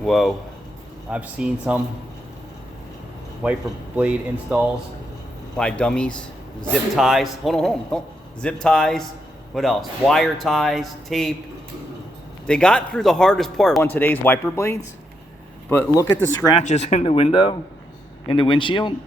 Whoa. I've seen some wiper blade installs by dummies. Zip ties. Hold on. Don't. Zip ties. What else? Wire ties, tape. They got through the hardest part on today's wiper blades, but look at the scratches in the window, in the windshield,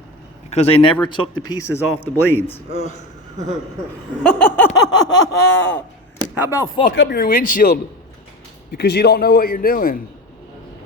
because they never took the pieces off the blades. How about fuck up your windshield because you don't know what you're doing?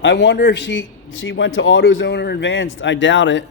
I wonder if she went to AutoZone or Advanced. I doubt it.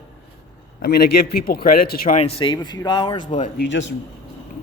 I mean, I give people credit to try and save a few dollars, but you just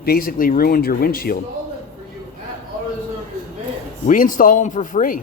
basically ruined your windshield. Install them for you at AutoZone or Advanced. We install them for free.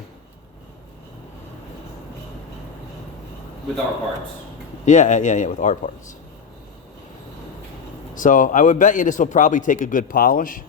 With our parts. Yeah, with our parts. So I would bet you this will probably take a good polish,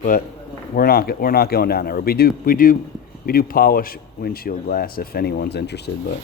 but we're not going down there. We do polish windshield glass if anyone's interested, but.